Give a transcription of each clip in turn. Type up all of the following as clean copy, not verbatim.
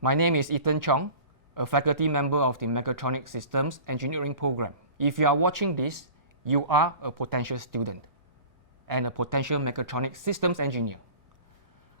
My name is Ethan Chong, a faculty member of the Mechatronics Systems Engineering program. If you are watching this, you are a potential student and a potential mechatronics systems engineer.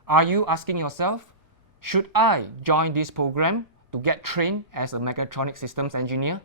Are you asking yourself, should I join this program to get trained as a mechatronics systems engineer?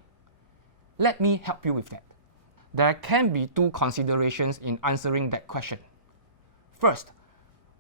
Let me help you with that. There can be two considerations in answering that question. First,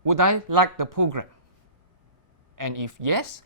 would I like the program? And if yes,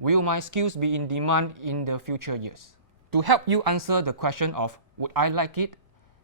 will my skills be in demand in the future years? To help you answer the question of would I like it,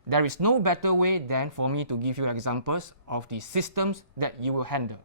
there is no better way than for me to give you examples of the systems that you will handle.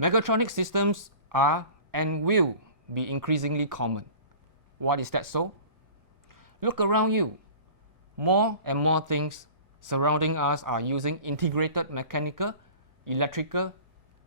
Mechatronic systems are and will be increasingly common. Why is that so? Look around you. More and more things surrounding us are using integrated mechanical, electrical,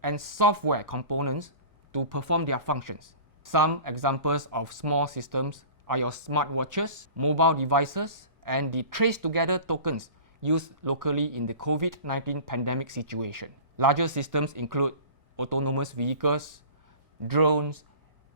and software components to perform their functions. Some examples of small systems are your smartwatches, mobile devices, and the trace together tokens used locally in the COVID-19 pandemic situation. Larger systems include autonomous vehicles, drones,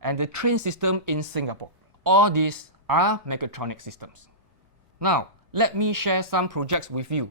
and the train system in Singapore. All these are mechatronic systems. Now, let me share some projects with you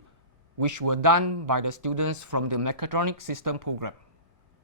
which were done by the students from the Mechatronic System program.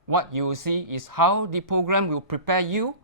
What you will see is how the program will prepare you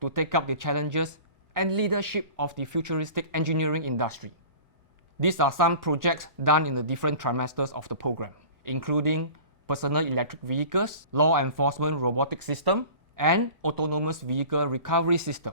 to take up the challenges and leadership of the futuristic engineering industry. These are some projects done in the different trimesters of the program, including personal electric vehicles, law enforcement robotic system, and autonomous vehicle recovery system.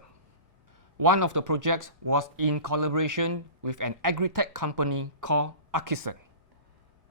One of the projects was in collaboration with an agri-tech company called Ubiquitous.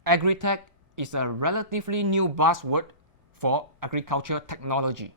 Agri-tech is a relatively new buzzword for agriculture technology,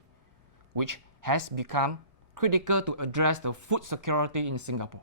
which has become critical to address the food security in Singapore.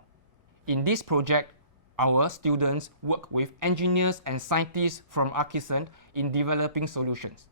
In this project, our students work with engineers and scientists from Ubiquitous in developing solutions.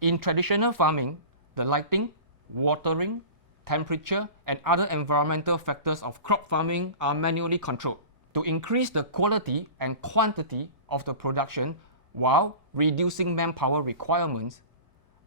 In traditional farming, the lighting, watering, temperature, and other environmental factors of crop farming are manually controlled. To increase the quality and quantity of the production while reducing manpower requirements,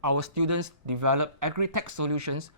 our students develop agri-tech solutions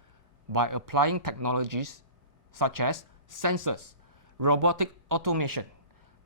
by applying technologies such as sensors, robotic automation,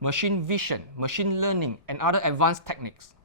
machine vision, machine learning, and other advanced techniques.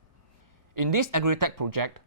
In this agri-tech project,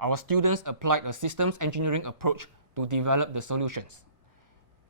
our students applied a systems engineering approach to develop the solutions.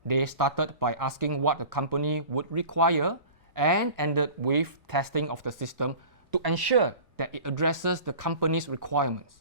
They started by asking what the company would require and ended with testing of the system to ensure that it addresses the company's requirements.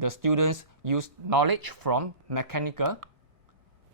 The students used knowledge from mechanical,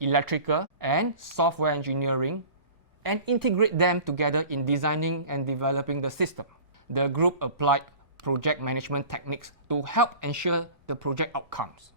electrical, and software engineering and integrate them together in designing and developing the system. The group applied project management techniques to help ensure the project outcomes.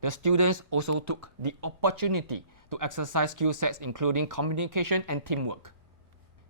The students also took the opportunity to exercise skill sets including communication and teamwork.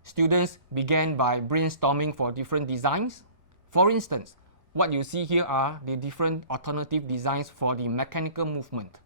Students began by brainstorming for different designs. For instance, what you see here are the different alternative designs for the mechanical movement.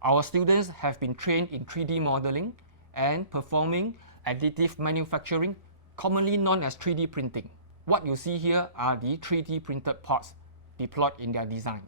Our students have been trained in 3D modeling and performing additive manufacturing, commonly known as 3D printing. What you see here are the 3D printed parts deployed in their design.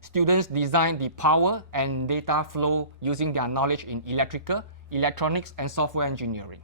Students designed the power and data flow using their knowledge in electrical, electronics, and software engineering.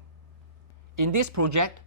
In this project,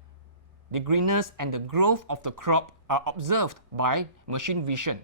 the greenness and the growth of the crop are observed by machine vision,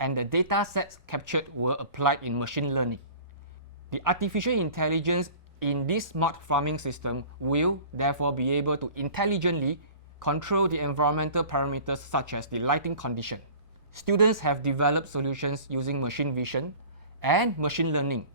and the data sets captured were applied in machine learning. The artificial intelligence in this smart farming system will therefore be able to intelligently control the environmental parameters such as the lighting condition. Students have developed solutions using machine vision and machine learning,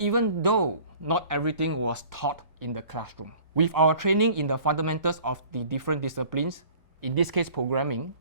even though not everything was taught in the classroom. With our training in the fundamentals of the different disciplines, in this case programming,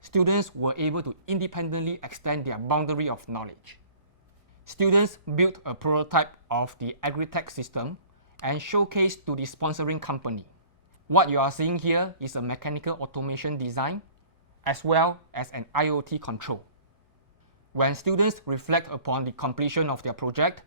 students were able to independently extend their boundary of knowledge. Students built a prototype of the agri-tech system and showcased to the sponsoring company. What you are seeing here is a mechanical automation design as well as an IoT control. When students reflect upon the completion of their project,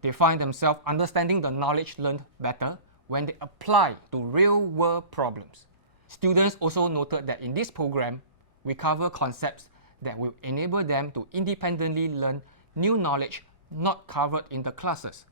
they find themselves understanding the knowledge learned better when they apply to real-world problems. Students also noted that in this program, we cover concepts that will enable them to independently learn new knowledge not covered in the classes.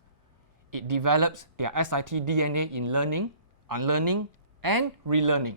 It develops their SIT DNA in learning, unlearning, and relearning.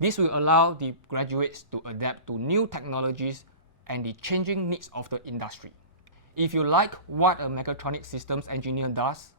This will allow the graduates to adapt to new technologies and the changing needs of the industry. If you like what a mechatronics systems engineer does,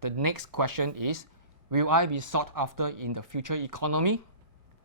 the next question is, will I be sought after in the future economy?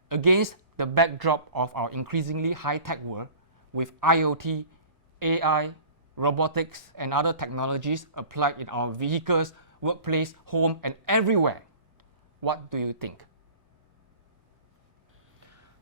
Against the backdrop of our increasingly high-tech world, with IoT, AI, robotics, and other technologies applied in our vehicles, workplace, home, and everywhere, what do you think?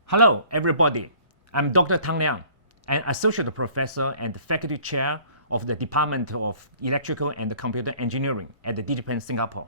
Hello, everybody. I'm Dr. Tang Liang, an associate professor and faculty chair of the Department of Electrical and Computer Engineering at the DigiPen Singapore.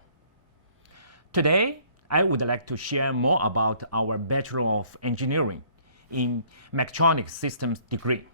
Today, I would like to share more about our Bachelor of Engineering in Mechatronics Systems degree.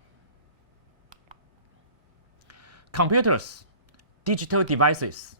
Computers, digital devices,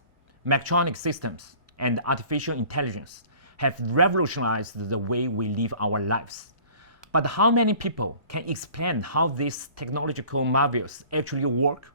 mechatronic systems, and artificial intelligence have revolutionized the way we live our lives. But how many people can explain how these technological marvels actually work?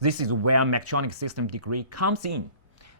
This is where Mechatronics Systems degree comes in.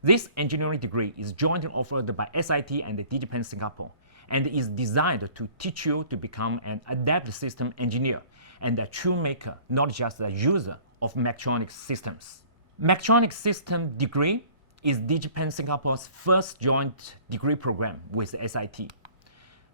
This engineering degree is jointly offered by SIT and the DigiPen Singapore and is designed to teach you to become an adept system engineer and a true maker, not just a user of mechatronics systems. Mechatronics Systems degree is DigiPen Singapore's first joint degree program with SIT.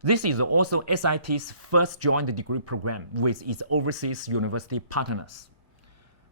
This is also SIT's first joint degree program with its overseas university partners.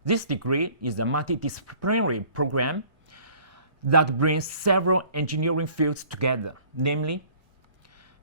This degree is a multidisciplinary program that brings several engineering fields together, namely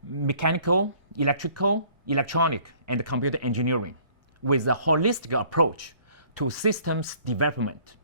mechanical, electrical, electronic, and computer engineering, with a holistic approach to systems development.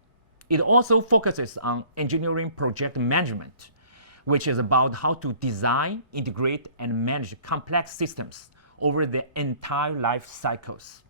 It also focuses on engineering project management, which is about how to design, integrate, and manage complex systems over the entire life cycles.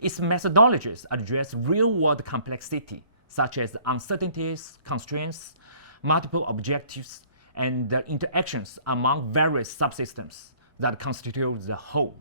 Its methodologies address real-world complexity, such as uncertainties, constraints, multiple objectives, and the interactions among various subsystems that constitute the whole.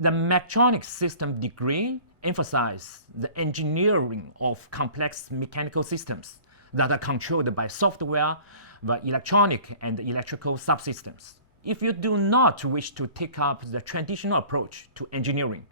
The Mechatronics Systems degree emphasizes the engineering of complex mechanical systems that are controlled by software, the electronic and electrical subsystems. If you do not wish to take up the traditional approach to engineering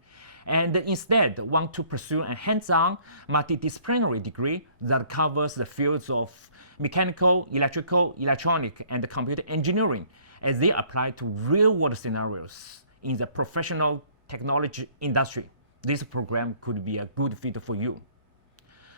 and instead want to pursue a hands-on multidisciplinary degree that covers the fields of mechanical, electrical, electronic, and computer engineering as they apply to real-world scenarios in the professional technology industry, this program could be a good fit for you.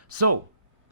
So,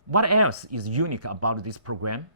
what else is unique about this program?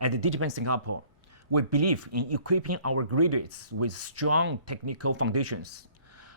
At the DigiPen Singapore, we believe in equipping our graduates with strong technical foundations.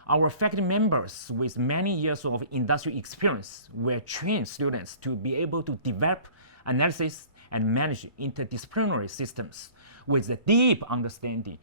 Our faculty members with many years of industry experience will train students to be able to develop, analysis, and manage interdisciplinary systems with a deep understanding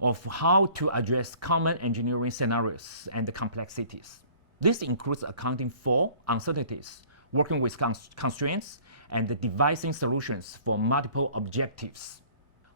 of how to address common engineering scenarios and complexities. This includes accounting for uncertainties, working with constraints, and devising solutions for multiple objectives.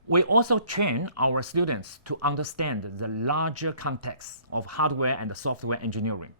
We also train our students to understand the larger context of hardware and software engineering,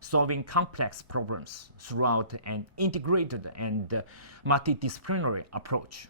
solving complex problems throughout an integrated and multidisciplinary approach.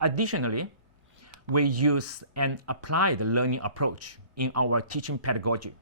Additionally, we use an applied learning approach in our teaching pedagogy.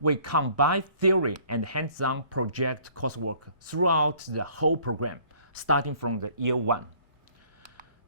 We combine theory and hands-on project coursework throughout the whole program, starting from the year 1.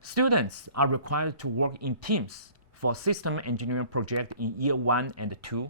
Students are required to work in teams for system engineering project in year 1 and 2,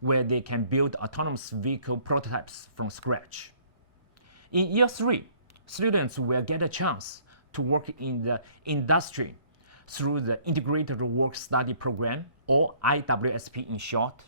where they can build autonomous vehicle prototypes from scratch. In year 3, students will get a chance to work in the industry through the Integrated Work Study Program, or IWSP in short.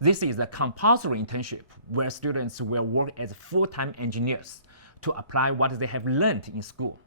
This is a compulsory internship where students will work as full-time engineers to apply what they have learned in school,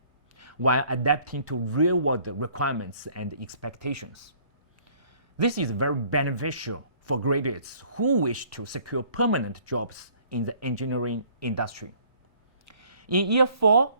while adapting to real-world requirements and expectations. This is very beneficial for graduates who wish to secure permanent jobs in the engineering industry. In year 4,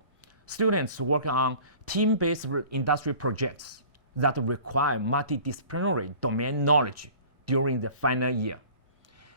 students work on team-based industry projects that require multidisciplinary domain knowledge during the final year.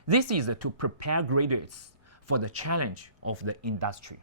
This is to prepare graduates for the challenge of the industry.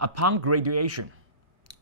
Upon graduation,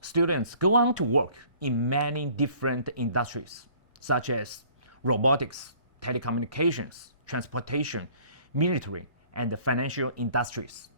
students go on to work in many different industries, such as robotics, telecommunications, transportation, military, and financial industries.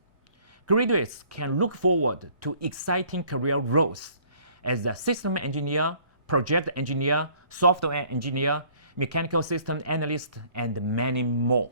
Graduates can look forward to exciting career roles as a system engineer, project engineer, software engineer, mechanical system analyst, and many more.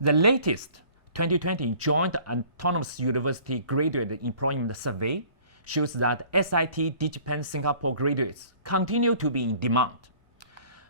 The latest 2020 Joint Autonomous University Graduate Employment Survey shows that SIT DigiPen Singapore graduates continue to be in demand.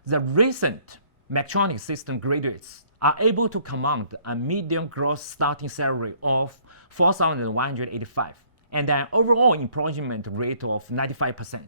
The recent Mechatronics system graduates are able to command a median gross starting salary of $4,185 and an overall employment rate of 95%.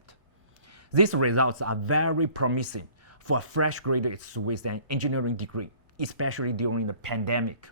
These results are very promising for fresh graduates with an engineering degree, especially during the pandemic.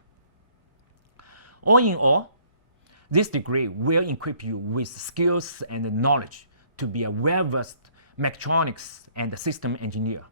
All in all, this degree will equip you with skills and knowledge to be a well-versed mechatronics and system engineer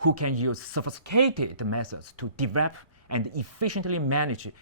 who can use sophisticated methods to develop and efficiently manage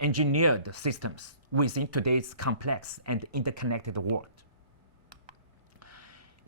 engineered systems within today's complex and interconnected world.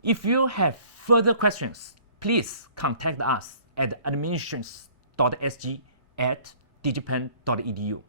If you have further questions, please contact us at admissions.sg@digipen.edu.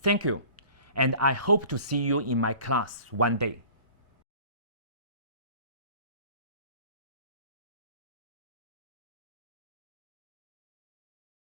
Thank you, and I hope to see you in my class one day.